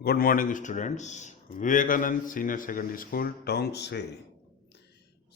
Good morning students. Vivekananda senior secondary school Tonk से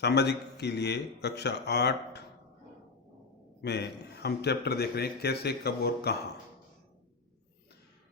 सामाजिक के लिए कक्षा 8 में हम चैप्टर देख रहे हैं कैसे, कब और कहाँ।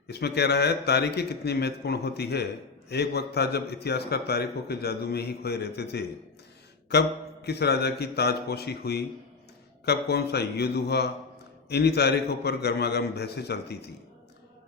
इसमें कह रहा है तारीखें कितनी महत्वपूर्ण होती है। एक वक्त था जब इतिहासकार तारीखों के जादू में ही खोए रहते थे। कब किस राजा की ताजपोशी हुई, कब कौन सा युद्ध हुआ, इन्हीं तारीखों पर गर्मागर्म बहसें चलती थी।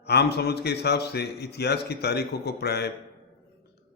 आम समझ के हिसाब से इतिहास की तारीखों को प्राय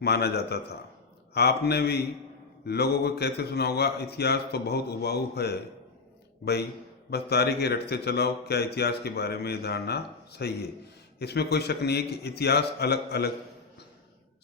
माना जाता था। आपने भी लोगों को कहते सुना होगा, इतिहास तो बहुत उबाऊ है भाई, बस तारीखें रटते चलाओ, क्या इतिहास के बारे में धारणा सही है। इसमें कोई शक नहीं है कि इतिहास अलग अलग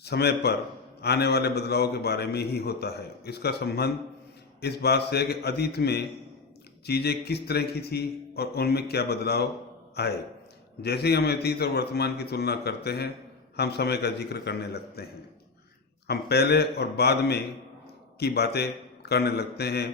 समय पर आने वाले बदलाव के बारे में ही होता है। इसका संबंध इस बात से है कि अतीत में चीज़ें किस तरह की थी और उनमें क्या बदलाव आए। जैसे ही हम अतीत और वर्तमान की तुलना करते हैं, हम समय का जिक्र करने लगते हैं। हम पहले और बाद में की बातें करने लगते हैं।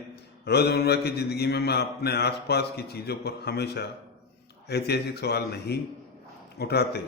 रोज़मर्रा की ज़िंदगी में हम अपने आसपास की चीज़ों पर हमेशा ऐतिहासिक सवाल नहीं उठाते।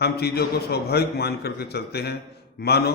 हम चीज़ों को स्वाभाविक मान करके चलते हैं, मानो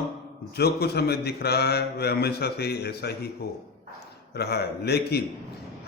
जो कुछ हमें दिख रहा है वह हमेशा से ही ऐसा ही हो रहा है। लेकिन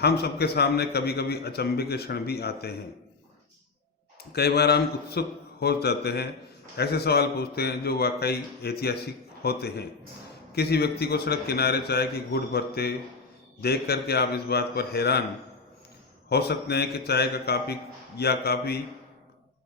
हम सबके सामने कभी कभी अचंभे के क्षण भी आते हैं। कई बार हम उत्सुक हो जाते हैं, ऐसे सवाल पूछते हैं जो वाकई ऐतिहासिक होते हैं। किसी व्यक्ति को सड़क किनारे चाय की घूंट भरते देख करके आप इस बात पर हैरान हो सकते हैं कि चाय का कॉफी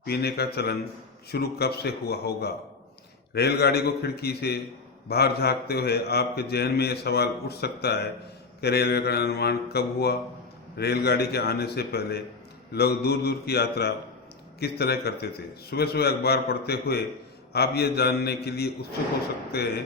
पीने का चलन शुरू कब से हुआ होगा। रेलगाड़ी को खिड़की से बाहर झांकते हुए आपके जहन में यह सवाल उठ सकता है कि रेलवे का निर्माण कब हुआ। रेलगाड़ी के आने से पहले लोग दूर दूर की यात्रा किस तरह करते थे। सुबह सुबह अखबार पढ़ते हुए आप ये जानने के लिए उत्सुक हो सकते हैं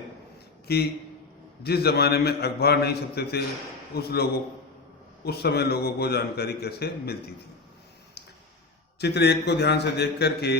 कि जिस जमाने में अखबार नहीं छपते थे उस समय लोगों को जानकारी कैसे मिलती थी। चित्र 1 को ध्यान से देख करके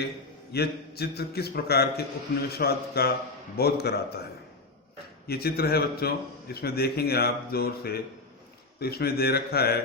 ये चित्र किस प्रकार के उपनिवेशवाद का बोध कराता है। ये चित्र है बच्चों, इसमें देखेंगे आप जोर से, तो इसमें दे रखा है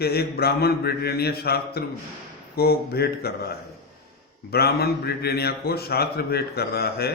कि एक ब्राह्मण ब्रिटेनिया शास्त्र को भेंट कर रहा है। ब्राह्मण ब्रिटेनिया को शास्त्र भेंट कर रहा है।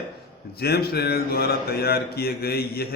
जेम्स रेनेल द्वारा तैयार किए गए यह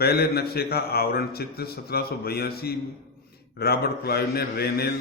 पहले नक्शे का आवरण चित्र 1782 रॉबर्ट क्लाइव ने रेनेल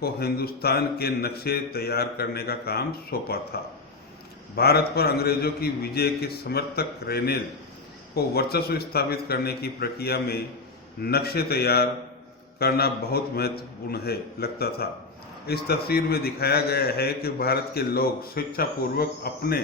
को हिंदुस्तान के नक्शे तैयार करने का काम सौंपा था। भारत पर अंग्रेजों की विजय के समर्थक रेनेल को वर्चस्व स्थापित करने की प्रक्रिया में नक्शे तैयार करना बहुत महत्वपूर्ण है लगता था। इस तस्वीर में दिखाया गया है कि भारत के लोग स्वेच्छापूर्वक अपने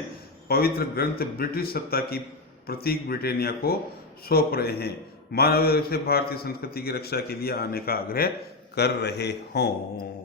पवित्र ग्रंथ ब्रिटिश सत्ता की प्रतीक ब्रिटेनिया को सौंप रहे हैं, मानव से भारतीय संस्कृति की रक्षा के लिए आने का आग्रह कर रहे हों।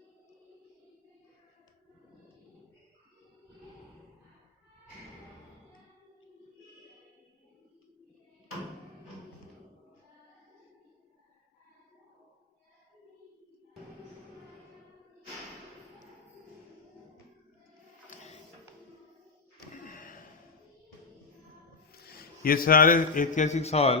ये सारे ऐतिहासिक सवाल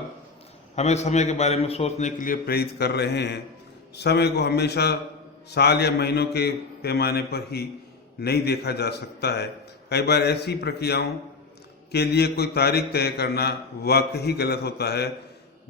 हमें समय के बारे में सोचने के लिए प्रेरित कर रहे हैं। समय को हमेशा साल या महीनों के पैमाने पर ही नहीं देखा जा सकता है। कई बार ऐसी प्रक्रियाओं के लिए कोई तारीख तय करना वाकई गलत होता है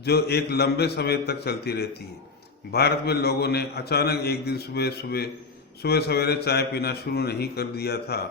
जो एक लंबे समय तक चलती रहती है। भारत में लोगों ने अचानक एक दिन सुबह सवेरे चाय पीना शुरू नहीं कर दिया था।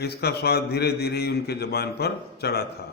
इसका स्वाद धीरे धीरे ही उनके जबान पर चढ़ा था।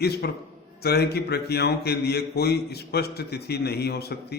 इस तरह की प्रक्रियाओं के लिए कोई स्पष्ट तिथि नहीं हो सकती।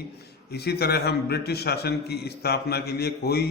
इसी तरह हम ब्रिटिश शासन की स्थापना के लिए कोई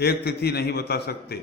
एक तिथि नहीं बता सकते।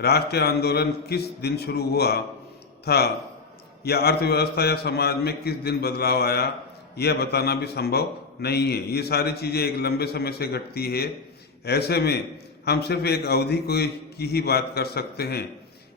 राष्ट्रीय आंदोलन किस दिन शुरू हुआ था या अर्थव्यवस्था या समाज में किस दिन बदलाव आया, यह बताना भी संभव नहीं है। ये सारी चीज़ें एक लंबे समय से घटती है। ऐसे में हम सिर्फ एक अवधि की ही बात कर सकते हैं,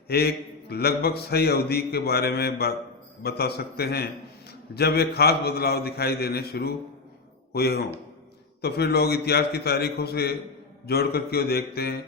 एक लगभग सही अवधि के बारे में बता सकते हैं। जब एक खास बदलाव दिखाई देने शुरू हुए हों तो फिर लोग इतिहास की तारीखों से जोड़ कर क्यों देखते हैं।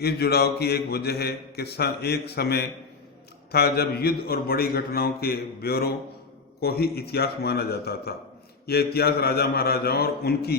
इस जुड़ाव की एक वजह है कि एक समय था जब युद्ध और बड़ी घटनाओं के ब्यौरों को ही इतिहास माना जाता था। यह इतिहास राजा महाराजाओं और उनकी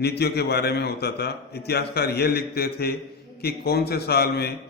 नीतियों के बारे में होता था। इतिहासकार यह लिखते थे कि कौन से साल में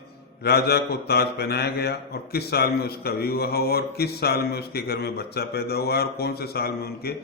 राजा को ताज पहनाया गया और किस साल में उसका विवाह हुआ और किस साल में उसके घर में बच्चा पैदा हुआ और कौन से साल में उनके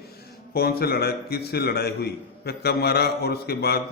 किससे लड़ाई हुई, वह कब मरा और उसके बाद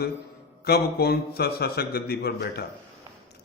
कब कौन सा शासक गद्दी पर बैठा।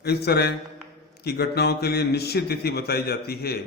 इस तरह की घटनाओं के लिए निश्चित तिथि बताई जाती है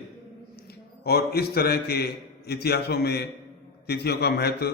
और इस तरह के इतिहासों में तिथियों का महत्व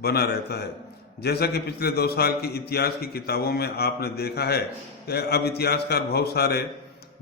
बना रहता है। जैसा कि पिछले 2 साल की इतिहास की किताबों में आपने देखा है कि अब इतिहासकार बहुत सारे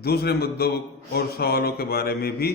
दूसरे मुद्दों और सवालों के बारे में भी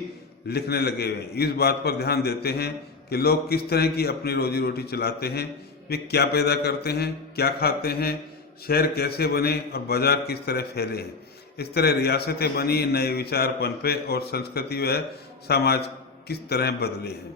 लिखने लगे हुए हैं। इस बात पर ध्यान देते हैं कि लोग किस तरह की अपनी रोजी रोटी चलाते हैं, वे क्या पैदा करते हैं, क्या खाते हैं, शहर कैसे बने और बाजार किस तरह फैले हैं। इस तरह रियासतें बनी, नए विचार पनपे और संस्कृति व समाज किस तरह बदले हैं।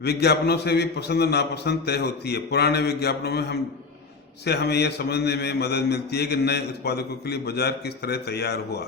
विज्ञापनों से भी पसंद नापसंद तय होती है। पुराने विज्ञापनों में हमें यह समझने में मदद मिलती है कि नए उत्पादकों के लिए बाजार किस तरह तैयार हुआ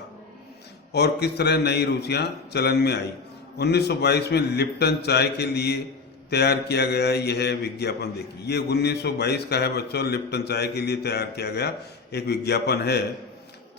और किस तरह नई रुचियां चलन में आई। 1922 में लिप्टन चाय के लिए तैयार किया गया यह विज्ञापन देखिए। ये 1922 का है बच्चों, लिप्टन चाय के लिए तैयार किया गया एक विज्ञापन है।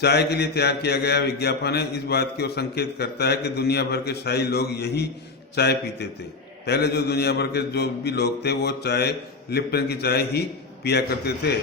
चाय के लिए तैयार किया गया विज्ञापन है। इस बात की ओर संकेत करता है कि दुनिया भर के शाही लोग यही चाय पीते थे। पहले जो दुनिया भर के जो भी लोग थे वो चाय, लिप्टन की चाय ही पिया करते थे।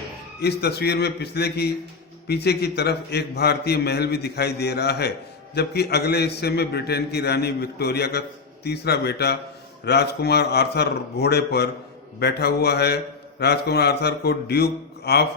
इस तस्वीर में पीछे की तरफ एक भारतीय महल भी दिखाई दे रहा है, जबकि अगले हिस्से में ब्रिटेन की रानी विक्टोरिया का तीसरा बेटा राजकुमार आर्थर घोड़े पर बैठा हुआ है। राजकुमार आर्थर को ड्यूक ऑफ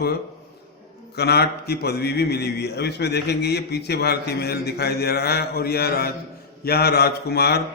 कनाट की पदवी भी मिली हुई है। अब इसमें देखेंगे ये पीछे भारतीय महल दिखाई दे रहा है और यहाँ राजकुमार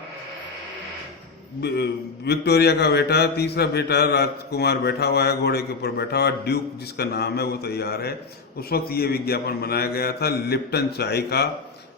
विक्टोरिया का बेटा, तीसरा बेटा राजकुमार बैठा हुआ है, घोड़े के ऊपर बैठा हुआ, ड्यूक जिसका नाम है वो तैयार है। उस वक्त ये विज्ञापन बनाया गया था लिप्टन चाय का,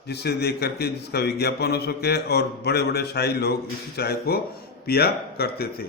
जिससे देख करके जिसका विज्ञापन हो सके और बड़े बड़े शाही लोग इसी चाय को पिया करते थे।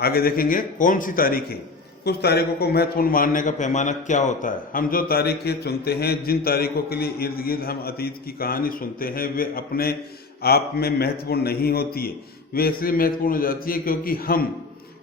आगे देखेंगे कौन सी तारीखें। कुछ तारीखों को महत्वपूर्ण मानने का पैमाना क्या होता है। हम जो तारीखें चुनते हैं, जिन तारीखों के लिए इर्द गिर्द हम अतीत की कहानी सुनते हैं, वे अपने आप में महत्वपूर्ण नहीं होती है। वे इसलिए महत्वपूर्ण हो जाती है क्योंकि हम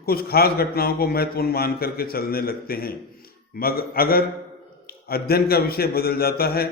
कुछ खास घटनाओं को महत्वपूर्ण मान करके चलने लगते हैं। मगर अगर अध्ययन का विषय बदल जाता है,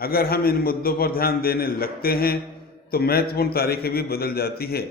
अगर हम इन मुद्दों पर ध्यान देने लगते हैं, तो महत्वपूर्ण तारीखें भी बदल जाती है।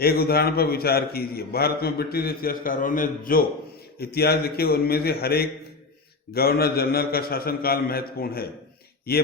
एक उदाहरण पर विचार कीजिए। भारत में ब्रिटिश इतिहासकारों ने जो इतिहास लिखे उनमें से हर एक गवर्नर जनरल का शासनकाल महत्वपूर्ण है। ये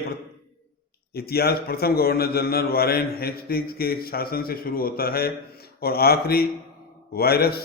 इतिहास प्रथम गवर्नर जनरल वारेन हेस्टिंग्स के शासन से शुरू होता है और आखिरी वायरस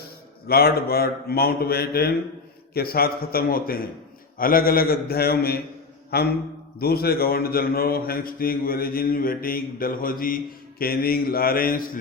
लॉर्ड माउंटबेटन के साथ खत्म होते हैं। अलग अलग अध्यायों में हम दूसरे गवर्नर जनरलों हेस्टिंग्स, वेलिंगटन, वेटिंग, Dalhousie, Canning, Lawrence,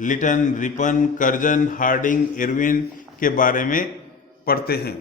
Lytton, Ripon, Curzon, Hardinge, Irwin के बारे में पढ़ते हैं।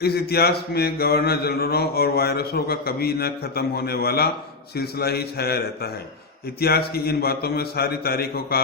इस इतिहास में गवर्नर जनरलों और वायरसों का कभी न खत्म होने वाला सिलसिला ही छाया रहता है। इतिहास की इन बातों में सारी तारीखों का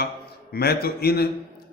महत्व इन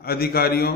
अधिकारियों,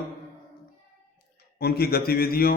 उनकी गतिविधियों,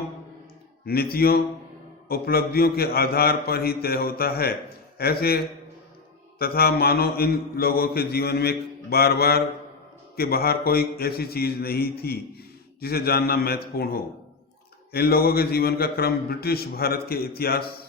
नीतियों, उपलब्धियों के आधार पर ही तय होता है। ऐसे तथा मानो इन लोगों के जीवन में बार के बाहर कोई ऐसी चीज नहीं थी जिसे जानना महत्वपूर्ण हो। इन लोगों के जीवन का क्रम ब्रिटिश भारत के इतिहास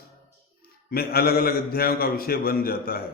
में अलग अलग अध्यायों का विषय बन जाता है।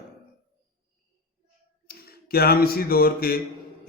क्या हम इसी दौर के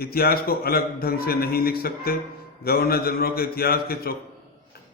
इतिहास को अलग ढंग से नहीं लिख सकते? गवर्नर जनरलों के इतिहास के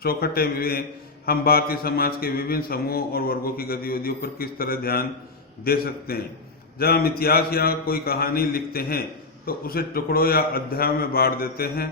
चौखटे में हम भारतीय समाज के विभिन्न समूहों और वर्गों की गतिविधियों पर किस तरह ध्यान दे सकते हैं। जब हम इतिहास या कोई कहानी लिखते हैं तो उसे टुकड़ों या अध्यायों में बांट देते हैं।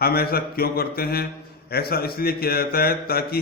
हम ऐसा क्यों करते हैं? ऐसा इसलिए किया जाता है ताकि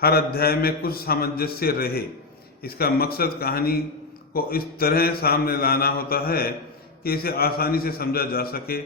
हर अध्याय में कुछ सामंजस्य रहे। इसका मकसद कहानी को इस तरह सामने लाना होता है कि इसे आसानी से समझा जा सके,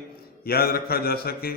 याद रखा जा सके।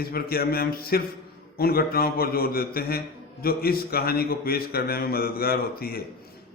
इस प्रक्रिया में हम सिर्फ उन घटनाओं पर जोर देते हैं जो इस कहानी को पेश करने में मददगार होती है।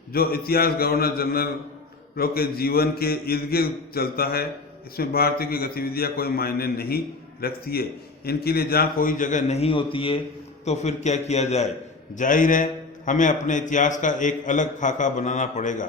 जो इतिहास गवर्नर जनरलों के जीवन के इर्द गिर्द चलता है, इसमें भारतीयों की गतिविधियां कोई मायने नहीं रखती है। इनके लिए जहाँ कोई जगह नहीं होती है तो फिर क्या किया जाए? जाहिर है हमें अपने इतिहास का एक अलग खाका बनाना पड़ेगा।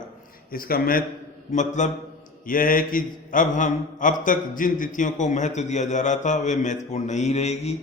इसका मतलब यह है कि अब तक जिन तिथियों को महत्व दिया जा रहा था वे महत्वपूर्ण नहीं रहेगी,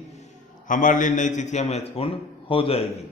हमारे लिए नई तिथियां महत्वपूर्ण हो जाएगी।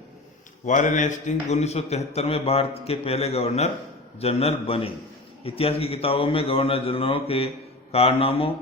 वारेन हेस्टिंग 1973 में भारत के पहले गवर्नर जनरल बने। इतिहास की किताबों में गवर्नर जनरलों के कारनामों,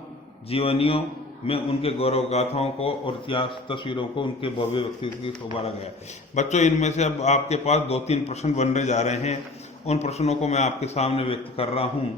जीवनियों में उनके गौरव गाथाओं को और इतिहास तस्वीरों को उनके भव्य व्यक्तित्व को उभारा गया। बच्चों, इनमें से अब आपके पास 2-3 प्रश्न बनने जा रहे हैं। उन प्रश्नों को मैं आपके सामने व्यक्त कर रहा हूं।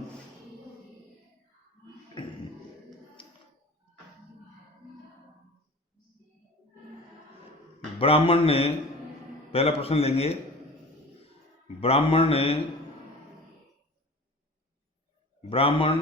ब्राह्मण ने, पहला प्रश्न लेंगे, ब्राह्मण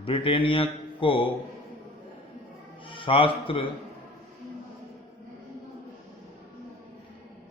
ब्रिटेनिया को शास्त्र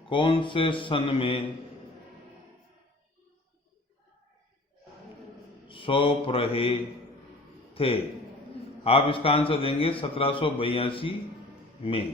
कौन से सन में सौंप रहे थे? आप इसका आंसर देंगे 1782 में।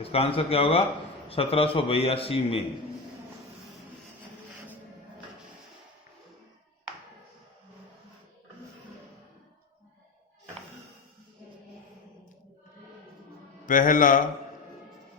इसका आंसर क्या होगा? 1782 में।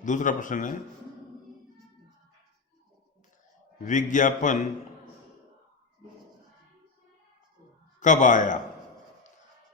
दूसरा प्रश्न है, विज्ञापन कब आया?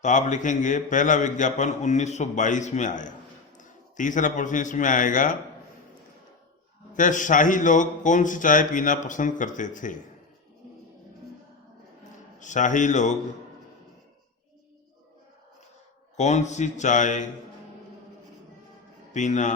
तो आप लिखेंगे पहला विज्ञापन 1922 में आया। तीसरा प्रश्न इसमें आएगा, क्या शाही लोग कौन सी चाय पीना पसंद करते थे? शाही लोग कौन सी चाय पीना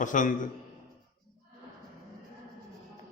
पसंद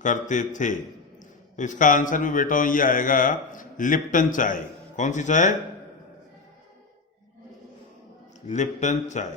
करते थे? तो इसका आंसर भी बेटा ये आएगा, लिप्टन चाय। कौन सी चाय? लिप्टन चाय।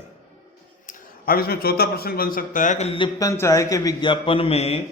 अब इसमें चौथा प्रश्न बन सकता है कि लिप्टन चाय के विज्ञापन में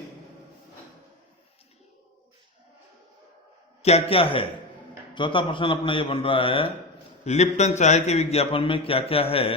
क्या क्या है? चौथा प्रश्न अपना ये बन रहा है, लिप्टन चाय के विज्ञापन में क्या क्या है?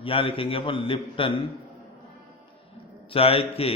यहां लिखेंगे अपन, लिप्टन चाय के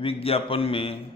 विज्ञापन में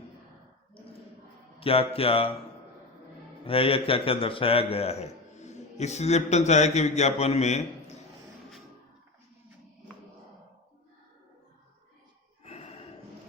क्या क्या है या क्या क्या दर्शाया गया है। इस लिप्टन चाय के विज्ञापन में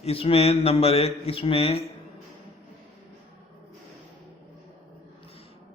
इसमें नंबर 1, इसमें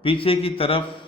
पीछे की तरफ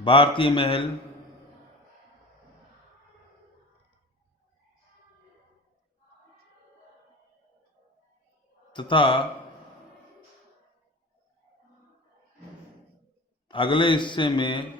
भारतीय महल तथा अगले हिस्से में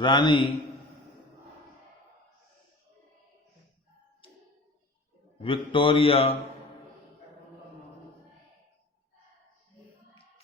रानी विक्टोरिया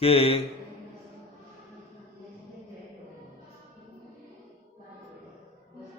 के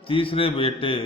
तीसरे बेटे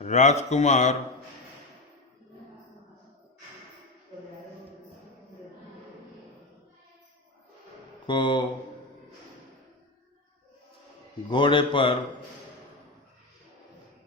राजकुमार को घोड़े पर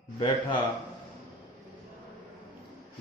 बैठा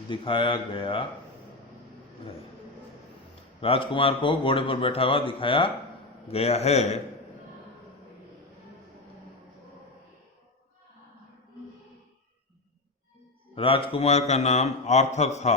दिखाया गया है। राजकुमार को घोड़े पर बैठा हुआ दिखाया गया है। राजकुमार का नाम आर्थर था।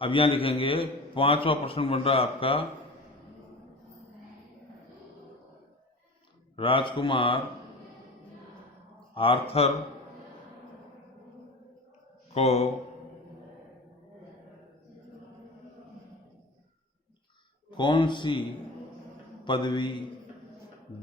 अब यहां लिखेंगे, पांचवा प्रश्न बन रहा है आपका, राजकुमार आर्थर को कौन सी पदवी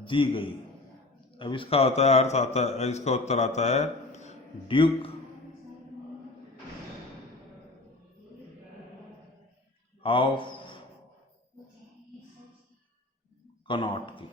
दी गई? अब इसका होता है अर्थ आता है, इसका उत्तर आता है ड्यूक ऑफ कनॉट की।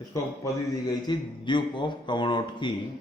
इसको उपाधि दी गई थी ड्यूक ऑफ कवनॉट की।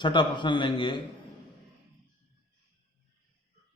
छठा प्रश्न लेंगे,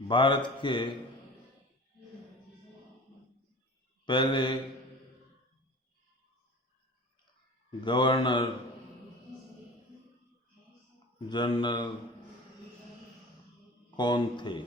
भारत के पहले गवर्नर जनरल कौन थे?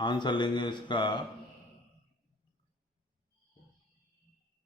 आंसर लेंगे इसका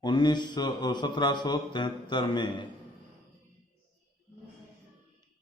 1773 में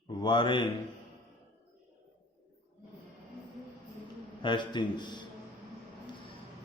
वारेन हेस्टिंग्स।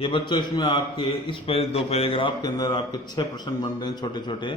ये बच्चों इसमें आपके इस पहले 2 पैराग्राफ के अंदर आपके 6 प्रश्न बन रहे हैं छोटे छोटे।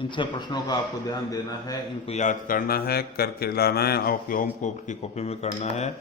इन 6 प्रश्नों का आपको ध्यान देना है, इनको याद करना है, करके लाना है, आपके होम की कॉपी में करना है।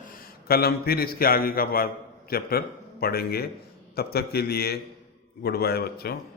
कल हम फिर इसके आगे का चैप्टर पढ़ेंगे। तब तक के लिए गुड बाय बच्चों।